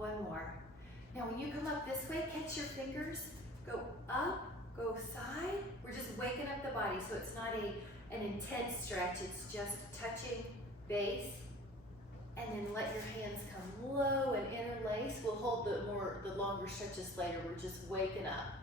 one more. Now when you come up this way, catch your fingers, go up, go side. We're just waking up the body, so it's not an intense stretch, it's just touching base. And then let your hands come low and interlace. We'll hold the longer stretches later. We're just waking up.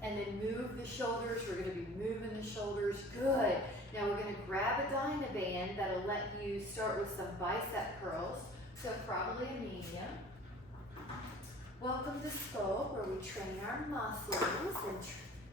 And then move the shoulders. We're gonna be moving the shoulders. Good. Now we're gonna grab a dynaband that'll let you start with some bicep curls. So probably a medium. Welcome to Sculpt, where we train our muscles and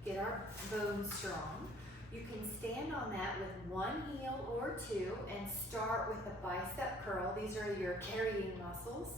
get our bones strong. You can stand on that with one heel or two and start with a bicep curl. These are your carrying muscles.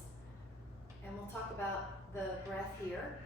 And we'll talk about the breath here,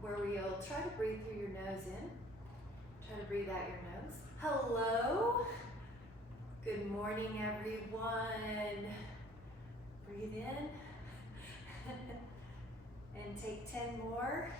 where we'll try to breathe through your nose in. Try to breathe out your nose. Hello. Good morning, everyone. Breathe in. And take 10 more.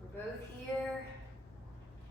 We're both here.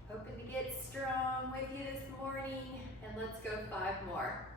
Hoping to get strong with you this morning. And let's go 5 more.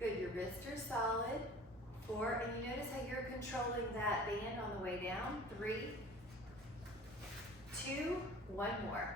Good, your wrists are solid. 4, and you notice how you're controlling that band on the way down. 3, 2, 1 more.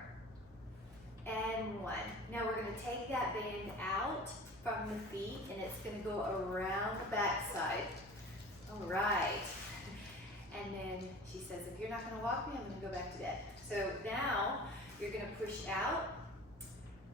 And 1. Now we're gonna take that band out from the feet and it's gonna go around the backside. All right. And then she says, if you're not gonna walk me, I'm gonna go back to bed. So now, you're gonna push out.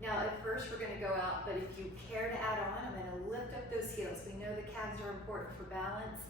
Now at first we're gonna go out, but if you care to add on, I'm gonna lift up those heels. We know the calves are important for balance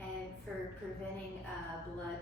and for preventing blood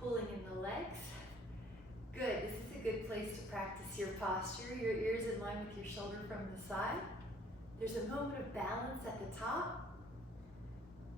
pooling in the legs. Good, this is a good place to practice your posture. Your ears in line with your shoulder from the side. There's a moment of balance at the top.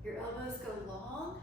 Your elbows go long.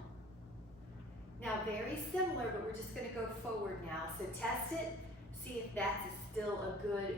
Now very similar, but we're just gonna go forward now. So test it. See if that's still a good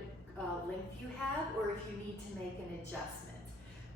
length you have, or if you need to make an adjustment.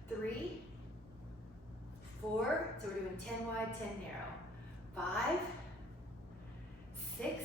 3, 4, so we're doing 10 wide, 10 narrow. 5, 6,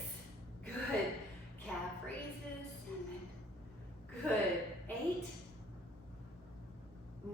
good. Calf raises, 7, good. 8,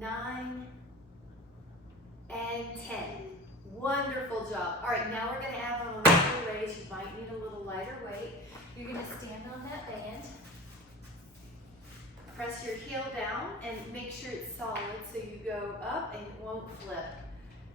9, and 10. Wonderful job. All right, now we're gonna add on a little raise. You might need a little lighter weight. You're gonna stand on that band. Press your heel down and make sure it's solid so you go up and it won't flip.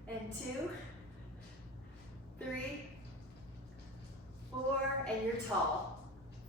And 2, 3, 4, and you're tall.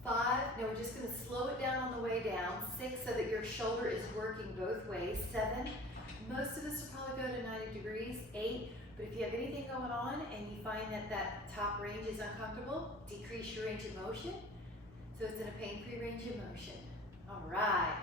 5, now we're just gonna slow it down on the way down. 6, so that your shoulder is working both ways. 7, most of us will probably go to 90 degrees. 8, but if you have anything going on and you find that that top range is uncomfortable, decrease your range of motion. So it's in a pain-free range of motion. All right.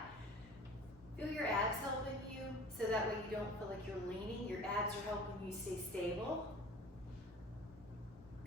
Feel your abs helping you, so that way you don't feel like you're leaning. Your abs are helping you stay stable.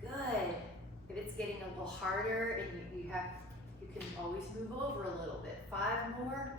Good. If it's getting a little harder and you can always move over a little bit. 5 more,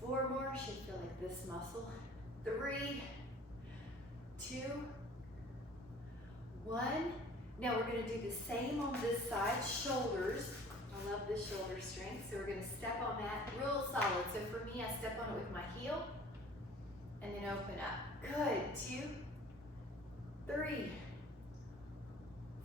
4 more, should feel like this muscle. 3, 2, 1. Now we're gonna do the same on this side, shoulders. I love this shoulder strength. So we're gonna step on that real solid. So for me, I step on it with my heel and then open up. Good, 2, 3,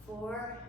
4,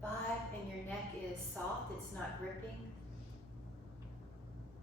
5, and your neck is soft, it's not gripping.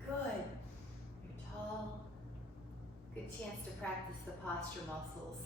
Good, you're tall. Good chance to practice the posture muscles.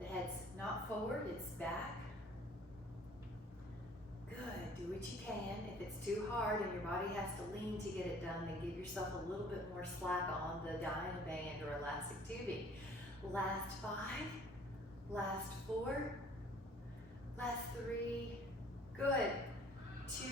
The head's not forward, it's back. Good, do what you can. If it's too hard and your body has to lean to get it done, then give yourself a little bit more slack on the dynaband or elastic tubing. Last 5, last 4, last 3, good. 2,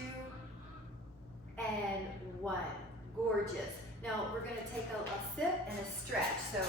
and 1, gorgeous. Now we're gonna take a sip and a stretch. So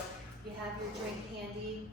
you have your drink handy.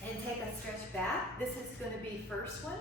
And take a stretch back. This is gonna be first one.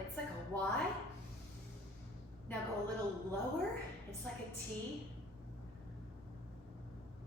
It's like a Y. Now go a little lower. It's like a T.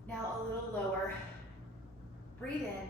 Now a little lower. Breathe in.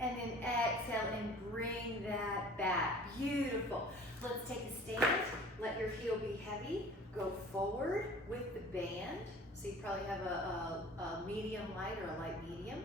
And then exhale and bring that back. Beautiful. Let's take a stand. Let let your heel be heavy. Go forward with the band. So you probably have a medium light or a light medium.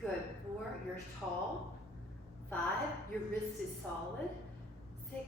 Good. 4, you're tall. 5, your wrist is solid. 6,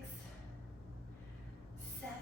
7,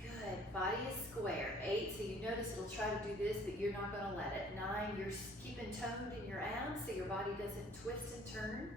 good. Body is square. 8, so you notice it'll try to do this, but you're not going to let it. 9, you're keeping toned in your abs so your body doesn't twist and turn.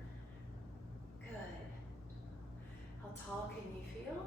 Good. How tall can you feel?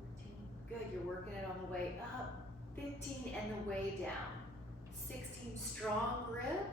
14, good. You're working it on the way up. 15, and the way down. 16, strong grip.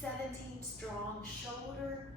17, strong shoulder.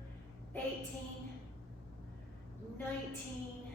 18, 19,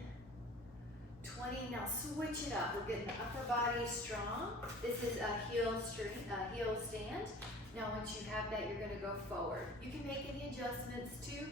20. Now switch it up. We're getting the upper body strong. This is a heel stand. Now once you have that, you're going to go forward. You can make any adjustments. 2,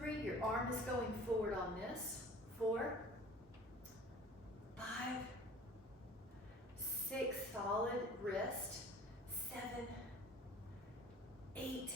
3, your arm is going forward on this. 4, 5, 6, solid wrist. 7, 8,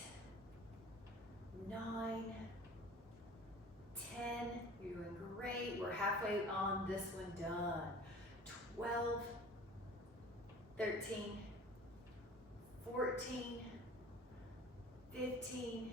9, 10, you're doing great. We're halfway on this one done. 12, 13, 14, 15,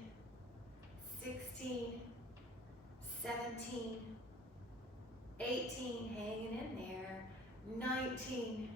16, 17, 18, hanging in there, 19,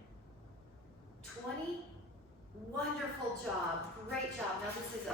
20, wonderful job, great job. Now this is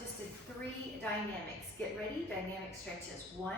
just 3 dynamics. Get ready, dynamic stretches. 1,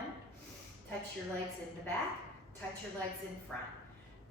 touch your legs in the back, touch your legs in front.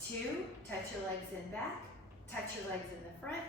2, touch your legs in back, touch your legs in the front.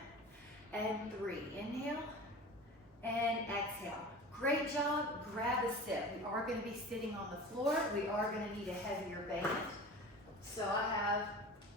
And 3, inhale and exhale. Great job, grab a sit. We are going to be sitting on the floor. We are going to need a heavier band. So I have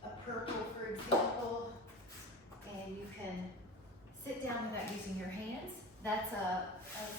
a purple, for example, and you can sit down without using your hands. That's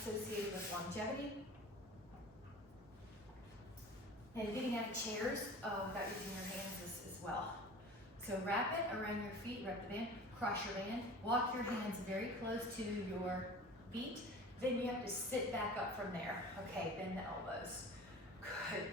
associated with longevity. And getting out of chairs without using your hands as well. So wrap it around your feet, wrap the band, cross your band, walk your hands very close to your feet. Then you have to sit back up from there. Okay, bend the elbows. Good.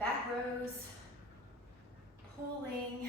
Back rows, pulling.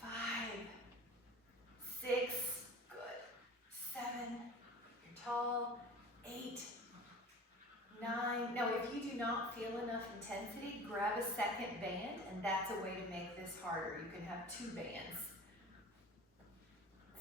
5, 6, good. 7, you're tall. 8, 9. Now, if you do not feel enough intensity, grab a second band, and that's a way to make this harder. You can have 2 bands.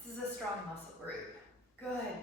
This is a strong muscle group. Good.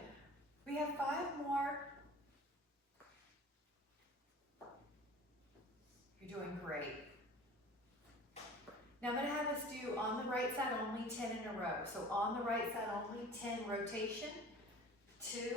We have 5 more. You're doing great. Now I'm going to have us do on the right side only 10 in a row. So on the right side only 10 rotation. 2,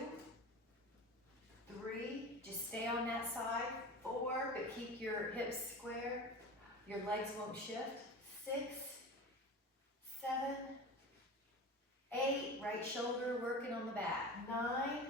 3, just stay on that side. 4, but keep your hips square. Your legs won't shift. 6, 7, 8, right shoulder working on the back. 9,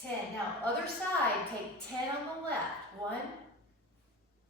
10. Now other side, take 10 on the left. 1,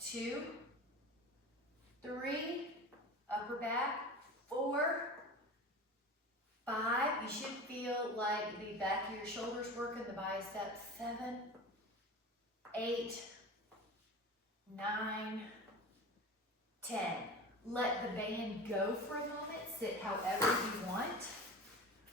2, 3, upper back. 4, 5, you should feel like the back of your shoulders working the biceps. 7, 8, 9, 10. Let the band go for a moment. Sit however you want.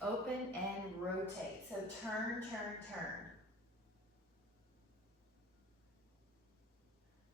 Open and rotate. So turn, turn, turn.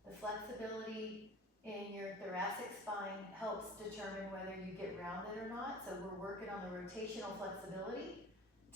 The flexibility in your thoracic spine helps determine whether you get rounded or not. So we're working on the rotational flexibility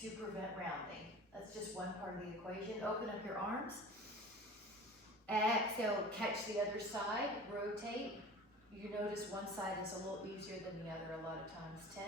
to prevent rounding. That's just one part of the equation. Open up your arms. Exhale, catch the other side, rotate. You notice one side is a little easier than the other a lot of times. 10.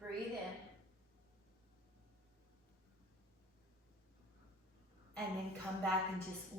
Breathe in. And then come back and just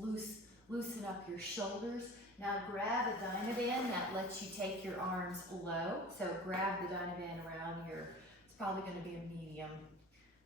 loosen up your shoulders. Now grab a dynaband that lets you take your arms low. So grab the dynaband around your, it's probably going to be a medium.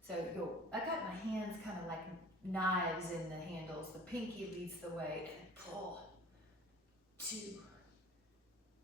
So I got my hands kind of like knives in the handles. The pinky leads the way and pull. 2,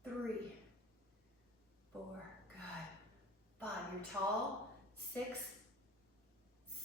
3, 4, good. 5, you're tall. 6,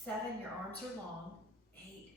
7, your arms are long. 8.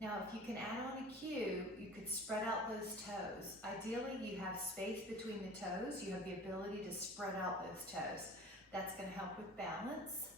Now, if you can add on a cue, you could spread out those toes. Ideally, you have space between the toes. You have the ability to spread out those toes. That's going to help with balance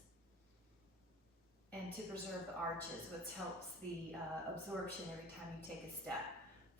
and to preserve the arches, which helps the absorption every time you take a step.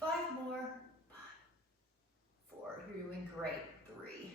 5 more. 5, 4, you're doing great. 3,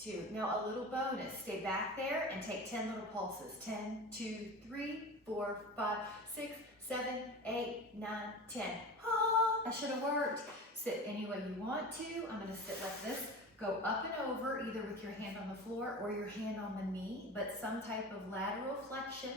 2. Now a little bonus, stay back there and take 10 little pulses. 10, 2, 3, 4, 5, 6, 7, 8, 9, 10. Ah, that should have worked. Sit any way you want to. I'm gonna sit like this. Go up and over, either with your hand on the floor or your hand on the knee, but some type of lateral flexion.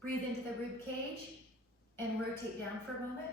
Breathe into the rib cage and rotate down for a moment.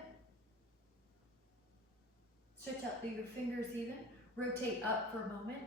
Stretch out through your fingers even. Rotate up for a moment.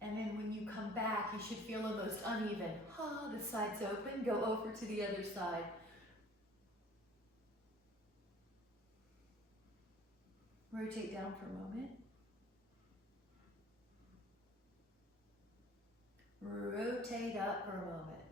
And then when you come back, you should feel almost uneven. Ah, the side's open, go over to the other side. Rotate down for a moment. Rotate up for a moment.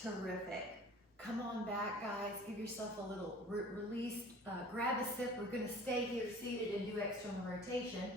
Terrific. Come on back, guys. Give yourself a little release. Grab a sip. We're going to stay here seated and do external rotation.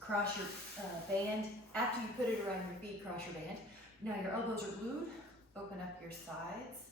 Cross your band. After you put it around your feet, cross your band. Now your elbows are glued. Open up your sides.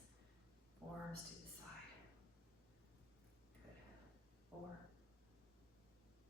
Forearms to the side. Good. 4,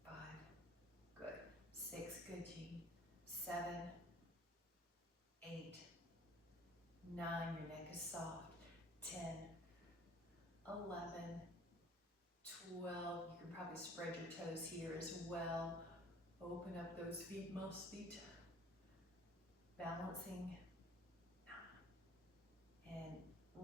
5. Good. 6. Good, Jean. 7, 8, 9. Your neck is soft. 10, 11, 12. You can probably spread your toes here as well. Open up those feet, mouse feet. Balancing. And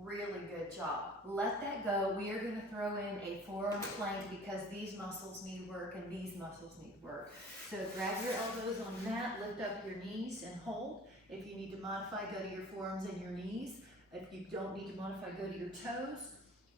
really good job. Let that go. We are going to throw in a forearm plank because these muscles need work and these muscles need work. So grab your elbows on the mat, lift up your knees and hold. If you need to modify, go to your forearms and your knees. If you don't need to modify, go to your toes.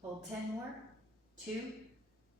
Hold 10 more. 2,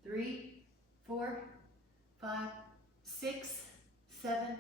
3, 4, 5, 6, 7,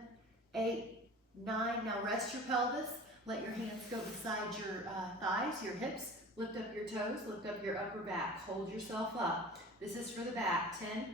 8, 9. Now rest your pelvis. Let your hands go beside your thighs, your hips. Lift up your toes, lift up your upper back. Hold yourself up. This is for the back. 10.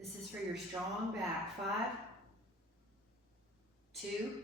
This is for your strong back. 5, 2.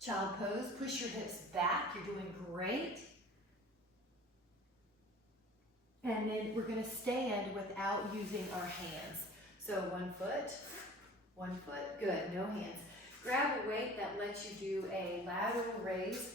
Child pose. Push your hips back. You're doing great. And then we're going to stand without using our hands. So 1 foot, 1 foot. Good. No hands. Grab a weight that lets you do a lateral raise,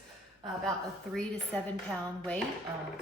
about a 3 to 7 pound weight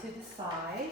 to the side.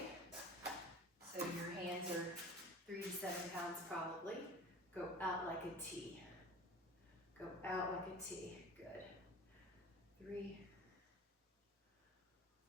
So your hands are 3 to 7 pounds probably. Go out like a T. Go out like a T. Good. 3,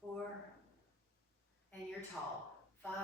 4, and you're tall. 5,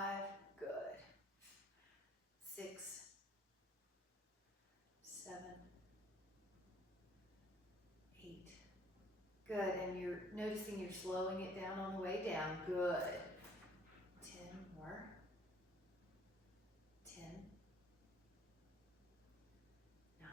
good. 6, 7, 8. Good, and you're noticing you're slowing it down on the way down. Good. 10 more. 10, 9,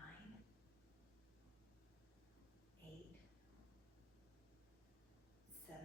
8, 7,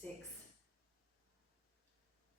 6,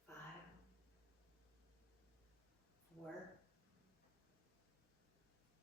5, 4,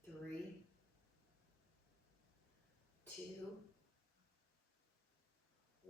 3, 2,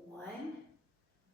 1.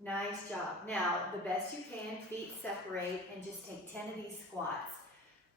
Nice job. Now, the best you can, feet separate, and just take 10 of these squats.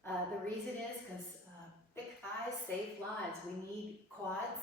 The reason is because thick thighs save lives. We need quads.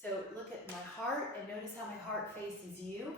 So look at my heart and notice how my heart faces you.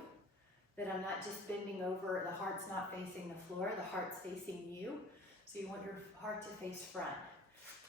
That I'm not just bending over, the heart's not facing the floor, the heart's facing you. So you want your heart to face front.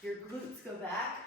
Your glutes go back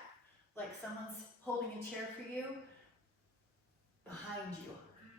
like someone's holding a chair for you. Behind you.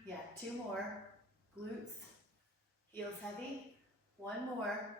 Yeah, 2 more. Glutes. Heels heavy. 1 more.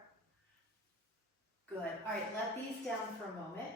Good. All right, let these down for a moment.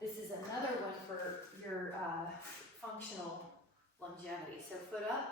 This is another one for your functional longevity. So foot up,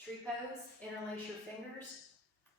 tree pose, interlace your fingers,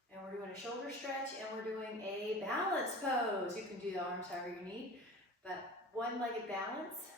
and we're doing a shoulder stretch, and we're doing a balance pose. You can do the arms however you need, but one-legged balance.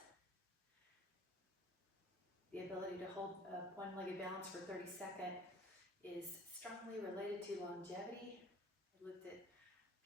The ability to hold a one-legged balance for 30 seconds is strongly related to longevity. I looked at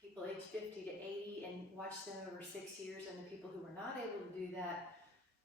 people aged 50 to 80 and watched them over 6 years, and the people who were not able to do that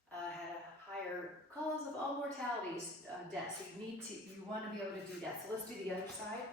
had a higher cause of all mortalities, death. So you want to be able to do that. So let's do the other side.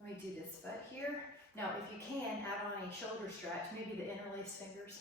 Let me do this foot here. Now, if you can, add on a shoulder stretch, maybe the interlaced fingers.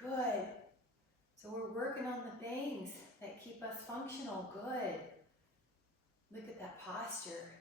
Good. So we're working on the things that keep us functional. Good. Look at that posture.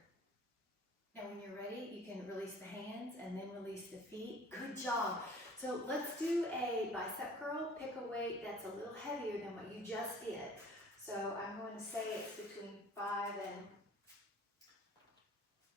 Now when you're ready, you can release the hands and then release the feet. Good job. So let's do a bicep curl. Pick a weight that's a little heavier than what you just did. So I'm going to say it's between 5 and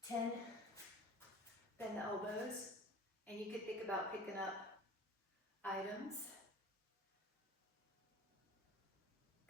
10. Bend the elbows. And you could think about picking up items.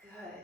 Good.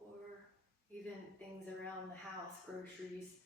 Or even things around the house, groceries,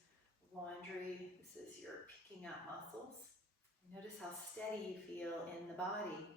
laundry. This is your picking up muscles. Notice how steady you feel in the body,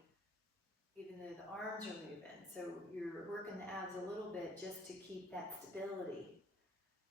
even though the arms are moving. So you're working the abs a little bit just to keep that stability.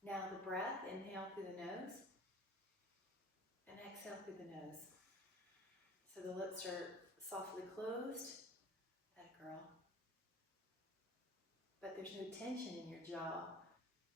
Now the breath, inhale through the nose and exhale through the nose. So the lips are softly closed. That girl. But there's no tension in your jaw.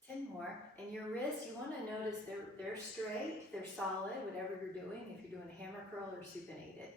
10 more. And your wrists, you want to notice they're straight, they're solid, whatever you're doing. If you're doing a hammer curl or supinated.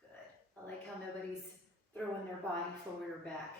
Good. I like how nobody's throwing their body forward or back.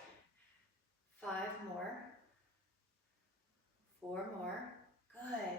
5 more. 4 more. Good.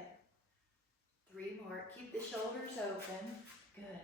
3 more. Keep the shoulders open. Good.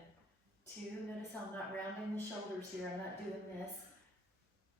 2. Notice how I'm not rounding the shoulders here. I'm not doing this.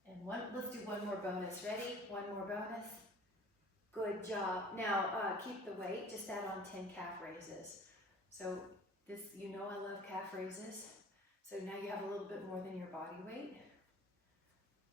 And 1. Let's do 1 more bonus. Ready? 1 more bonus. Good job. Now keep the weight. Just add on 10 calf raises. So this, you know I love calf raises. So now you have a little bit more than your body weight.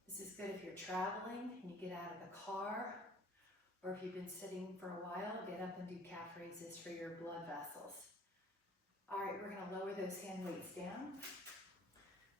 This is good if you're traveling and you get out of the car, or if you've been sitting for a while, get up and do calf raises for your blood vessels. All right, we're going to lower those hand weights down.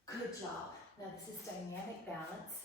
Good job. Now this is dynamic balance.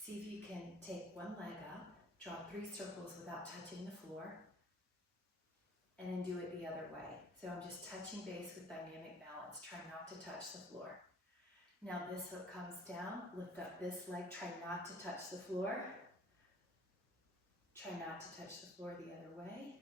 See if you can take one leg up, draw 3 circles without touching the floor, and then do it the other way. So I'm just touching base with dynamic balance. Try not to touch the floor. Now this foot comes down, lift up this leg, try not to touch the floor. Try not to touch the floor the other way.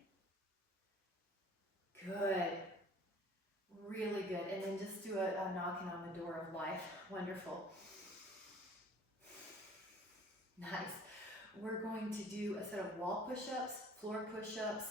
Good. Really good. And then just do a knocking on the door of life. Wonderful. Nice. We're going to do a set of wall push-ups, floor push-ups,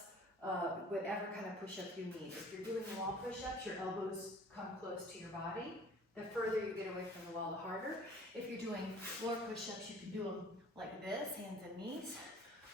whatever kind of push-up you need. If you're doing wall push-ups, your elbows come close to your body. The further you get away from the wall, the harder. If you're doing floor push-ups, you can do them like this, hands and knees.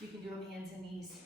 You can do them hands and knees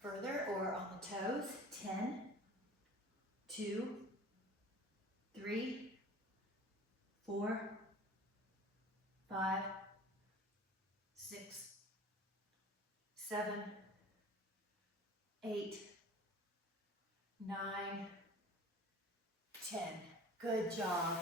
further or on the toes. 10, 2, 3, 4, 5, 6, 7, 8, 9, 10. Good job.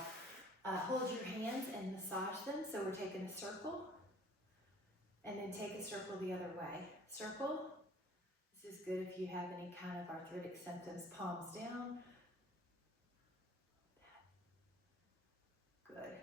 Hold your hands and massage them. So we're taking a circle and then take a circle the other way. Circle. This is good if you have any kind of arthritic symptoms. Palms down. Good.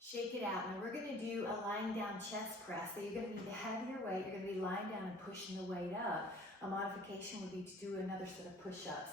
Shake it out. Now we're going to do a lying down chest press. So you're going to need to have your weight. You're going to be lying down and pushing the weight up. A modification would be to do another set of push-ups.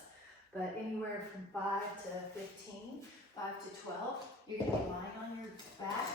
But anywhere from 5 to 15, 5 to 12, you're going to be lying on your back.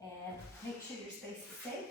And make sure your space is safe.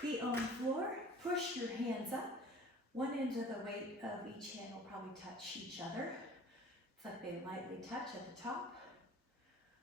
Feet on the floor. Push your hands up. One end of the weight of each hand will probably touch each other. It's like they lightly touch at the top.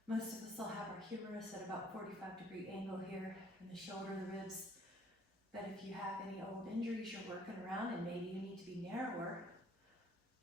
Most of us will have our humerus at about 45-degree angle here from the shoulder, the ribs, But if you have any old injuries you're working around and maybe you need to be narrower,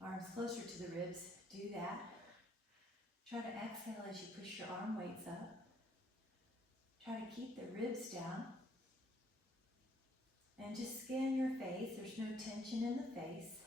arms closer to the ribs, do that. Try to exhale as you push your arm weights up. Try to keep the ribs down. And just scan your face. There's no tension in the face.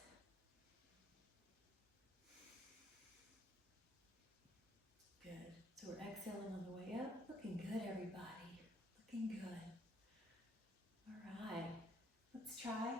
Good. So we're exhaling on the way up. Looking good, everybody. Looking good. All right. Let's try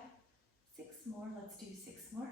6 more. Let's do 6 more.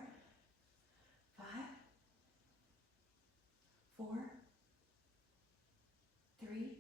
5, 4, 3,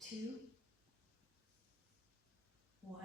2, 1.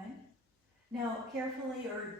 Now, carefully or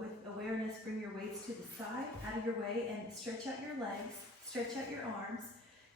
with awareness, bring your weights to the side, out of your way, and stretch out your legs, stretch out your arms,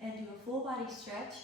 and do a full body stretch.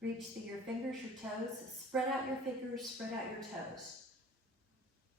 Reach your fingers, your toes, spread out your fingers, spread out your toes.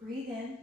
Breathe in.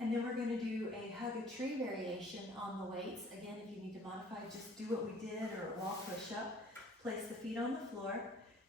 And then we're going to do a hug a tree variation on the weights. Again, if you need to modify, just do what we did, or a wall push-up. Place the feet on the floor.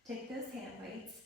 Take those hand weights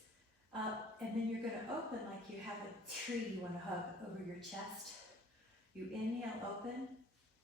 up, and then you're going to open like you have a tree you want to hug over your chest. You inhale, open,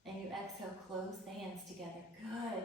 and you exhale, close the hands together. Good.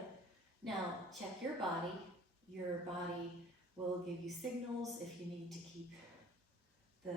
Now, check your body. Your body will give you signals if you need to keep the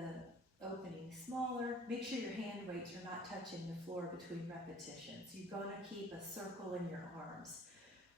opening smaller. Make sure your hand weights are not touching the floor between repetitions. You're going to keep a circle in your arms.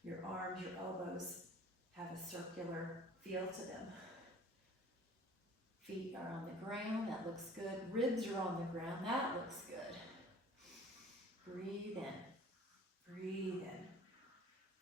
Your arms, your elbows have a circular feel to them. Feet are on the ground, that looks good. Ribs are on the ground, that looks good. Breathe in, breathe in.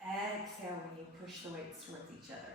Exhale when you push the weights towards each other.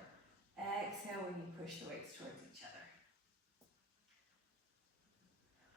Exhale when you push the weights towards each other.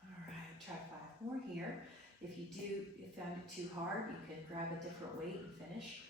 All right, try 5 more here. If you found it too hard, you can grab a different weight and finish.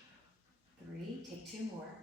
3, take 2 more.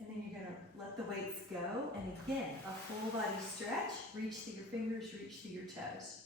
And then you're gonna let the weights go. And again, a full body stretch. Reach through your fingers, reach through your toes.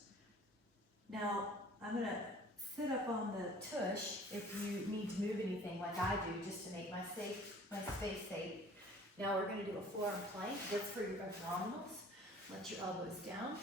Now, I'm gonna sit up on the tush if you need to move anything like I do, just to make my space safe. Now we're gonna do a forearm plank. That's for your abdominals. Let your elbows down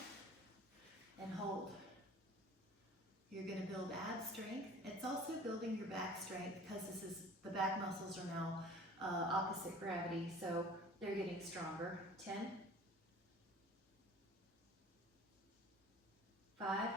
and hold. You're gonna build ab strength. It's also building your back strength because the back muscles are now opposite gravity, so they're getting stronger. 10, 5,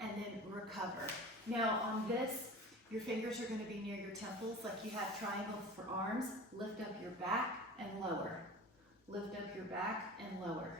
and then recover. Now on this, your fingers are going to be near your temples like you have triangles for arms. Lift up your back and lower. Lift up your back and lower.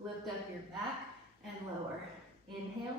Lift up your back and lower. Inhale.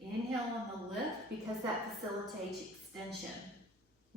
Inhale on the lift because that facilitates extension.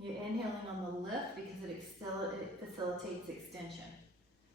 You're inhaling on the lift because it facilitates extension.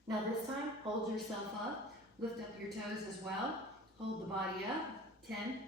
Now this time, hold yourself up. Lift up your toes as well. Hold the body up. 10,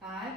5,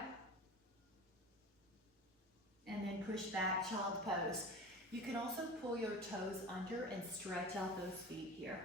and then push back, child pose. You can also pull your toes under and stretch out those feet here.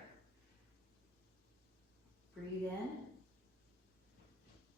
Breathe in.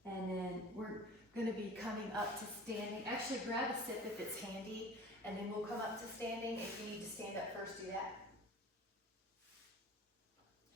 And then we're going to be coming up to standing. Actually, grab a sip if it's handy, and then we'll come up to standing. If you need to stand up first, do that.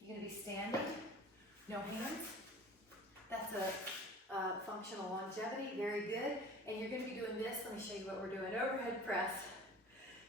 You're going to be standing, no hands. That's a functional longevity, very good. And you're going to be doing this. Let me show you what we're doing. Overhead press.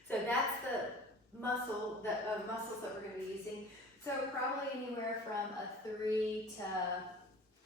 So that's the muscles that we're going to be using. So probably anywhere from a 3 to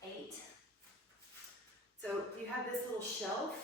8. So you have this little shelf,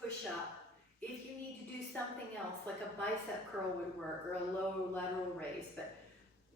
push up. If you need to do something else, like a bicep curl would work, or a low lateral raise, but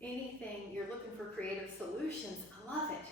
anything, you're looking for creative solutions, I love it.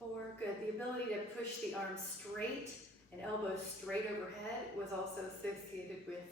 4, good. The ability to push the arms straight and elbows straight overhead was also associated with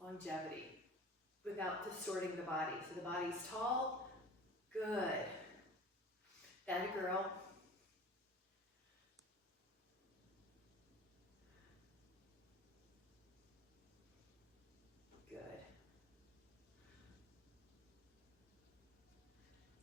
longevity without distorting the body. So the body's tall, good. That a girl. Good.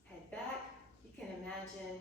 Head back. You can imagine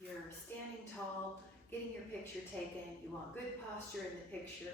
You're standing tall, getting your picture taken. You want good posture in the picture.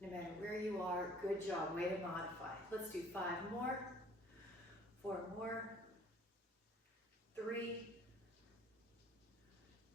No matter where you are, good job, way to modify. Let's do 5 more, 4 more, 3,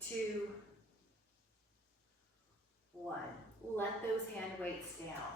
2, 1. Let those hand weights down.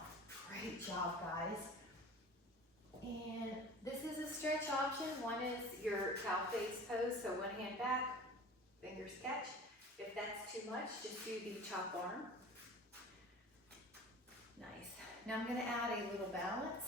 Great job, guys. And this is a stretch option. One is your cow face pose, so one hand back, fingers catch. If that's too much, just do the chop arm. Nice. Now I'm going to add a little balance.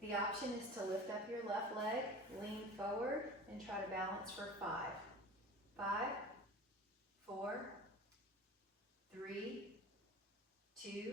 The option is to lift up your left leg, lean forward, and try to balance for 5. 5, 4, 3, 2,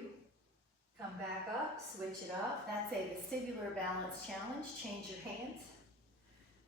come back up, switch it up. That's a vestibular balance challenge. Change your hands.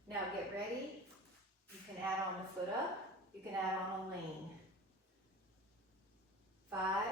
Now get ready. You can add on the foot up. You can add on a lean. 5,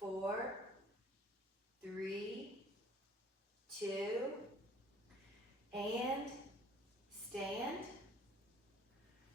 4, 3, 2, and stand.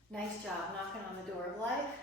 Nice job knocking on the door of life.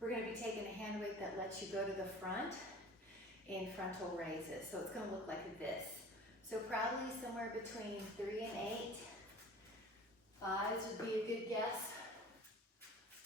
We're going to be taking a hand weight that lets you go to the front in frontal raises. So it's going to look like this. So probably somewhere between 3 and 8. 5s would be a good guess.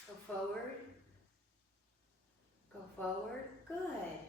Go forward. Go forward. Good.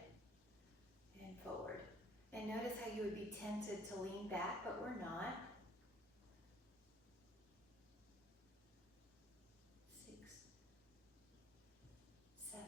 And forward. And notice how you would be tempted to lean back, but we're not. 6, 7,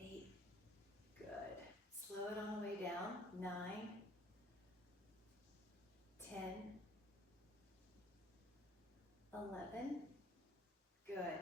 8. Good. Slow it on the way down. 9, 10, 11. Good.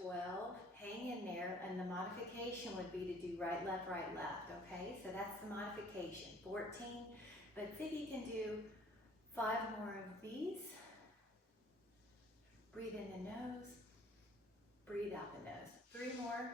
12. Hang in there, and the modification would be to do right, left, okay? So that's the modification. 14. But see if you can do 5 more of these. Breathe in the nose. Breathe out the nose. 3 more.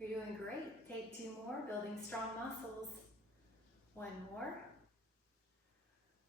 You're doing great. Take 2 more, building strong muscles. 1 more.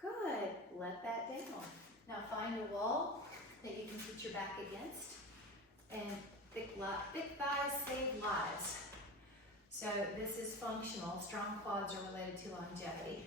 Good. Let that down. Now find a wall that you can put your back against. And thick thighs save lives. So this is functional. Strong quads are related to longevity.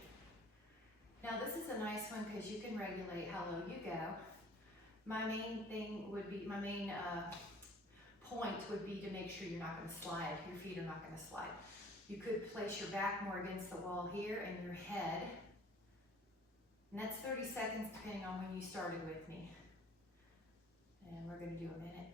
Now this is a nice one because you can regulate how low you go. My main thing would be, my main point would be to make sure you're not going to slide. Your feet are not going to slide. You could place your back more against the wall here and your head. And that's 30 seconds depending on when you started with me. And we're going to do a minute.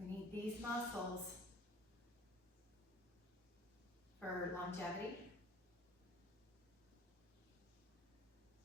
We need these muscles for longevity.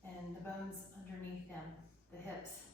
And the bones underneath them, the hips.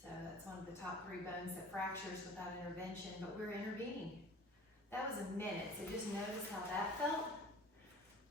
So that's one of the top 3 bones that fractures without intervention, but we're intervening. That was a minute, so just notice how that felt.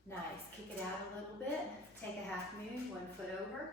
Nice, kick it out a little bit. Take a half moon, 1 foot over.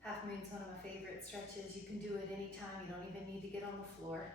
Half moon's one of my favorite stretches. You can do it anytime, you don't even need to get on the floor.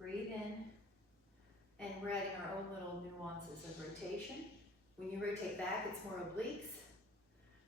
Breathe in, and we're adding our own little nuances of rotation. When you rotate back, it's more obliques.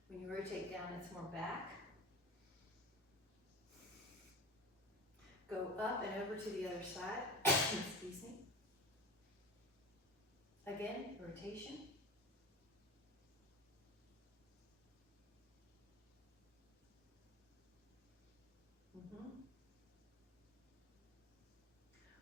When you rotate down, it's more back. Go up and over to the other side. Excuse me. Again, rotation.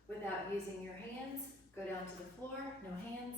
Without using your hands, go down to the floor, no hands.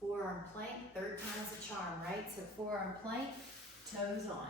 Forearm plank, 3rd time's a charm, right? So forearm plank, toes on.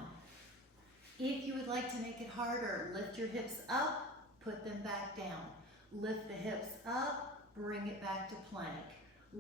If you would like to make it harder, lift your hips up, put them back down. Lift the hips up, bring it back to plank.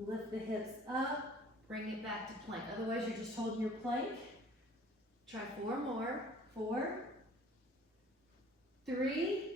Lift the hips up, bring it back to plank. Otherwise, you're just holding your plank. Try 4 more. 4, 3,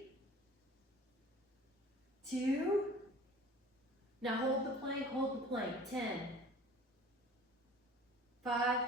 2. Now hold the plank, hold the plank. 10, 5,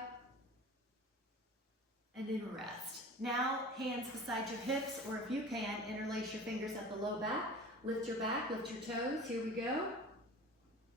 and then rest. Now, hands beside your hips, or if you can, interlace your fingers at the low back. Lift your back, lift your toes. Here we go.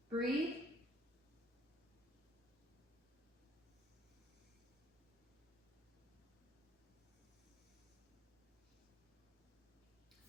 Breathe.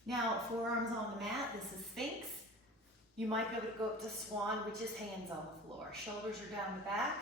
Now, forearms on the mat, this is Sphinx. You might be able to go up to Swan with just hands on the floor. Shoulders are down the back.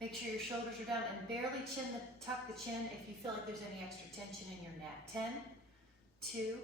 Make sure your shoulders are down and barely tuck the chin if you feel like there's any extra tension in your neck. 10, 2,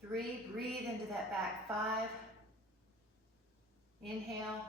3, breathe into that back. 5, inhale,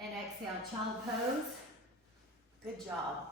and exhale, child pose. Good job.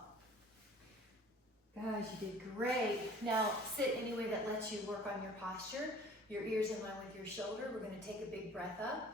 Guys, you did great. Now, sit any way that lets you work on your posture. Your ears in line with your shoulder. We're gonna take a big breath up,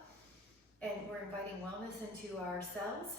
and we're inviting wellness into ourselves.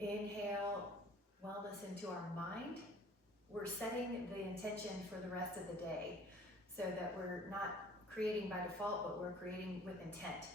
Inhale, wellness into our mind. We're setting the intention for the rest of the day so that we're not creating by default, but we're creating with intent.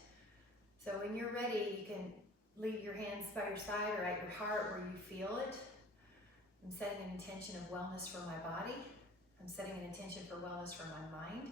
So when you're ready, you can leave your hands by your side or at your heart where you feel it. I'm setting an intention of wellness for my body. I'm setting an intention for wellness for my mind.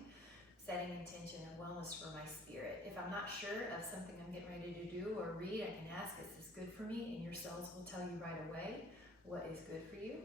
Setting an intention of wellness for my spirit. If I'm not sure of something I'm getting ready to do or read, I can ask, is this good for me? And your cells will tell you right away what is good for you.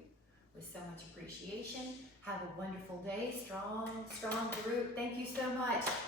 With so much appreciation. Have a wonderful day. Strong, strong group. Thank you so much.